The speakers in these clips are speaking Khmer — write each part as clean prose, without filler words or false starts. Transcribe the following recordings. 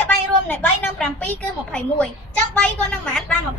ភាគ3រួមនៃ3និង7គឺ21អញ្ចឹង3គុណនឹងប៉ុន្មានបាន21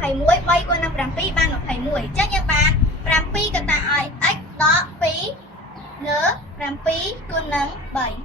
3គុណនឹង7បាន21អញ្ចឹងយើងបាន7កតាឲ្យ x ដក2លើ7គុណនឹង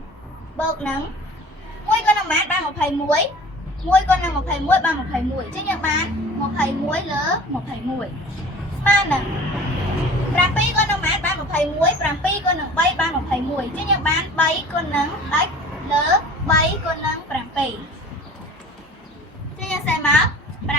3បូកនឹង1គុណនឹងប៉ុន្មានបាន21 1គុណនឹង21បាន21អញ្ចឹងយើងបាន21លើ21ស្មើនឹង7គុណនឹងប៉ុន្មានបាន21 7គុណនឹង3បាន21អញ្ចឹងយើងបាន3គុណនឹង x លើ3គុណនឹង7ជាយើងសេមក7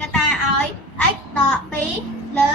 កតាឲ្យ x ដក2លើ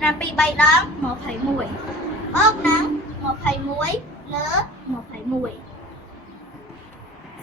7 3ដង21បូកនឹង21លើ21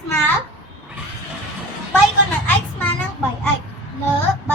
ស្មើ3គុណនឹង x ស្មើនឹង 3x លើ3 7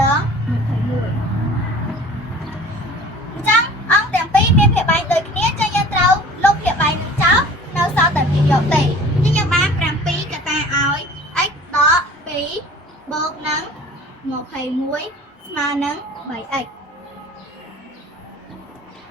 ដង21អញ្ចឹងអង្គទាំងពីរមានភាគបែកដូចគ្នាចឹងយើងត្រូវលុបភាគបែកនឹងចោលនៅសល់តែភាគយកទេចឹងយើងបាន7កតាឲ្យ x ដក2បូកនឹង21ស្មើនឹង 3x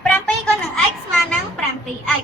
7គុណនឹង x ស្មើនឹង 7x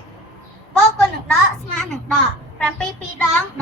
បូកគុណនឹងដកស្មើនឹងដក7 2ដង14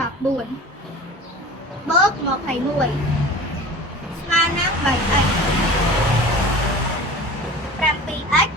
បូក21ស្មើនឹង 3x 7x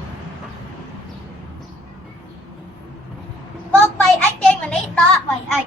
បូក 3x ចេញមកនេះដក 3x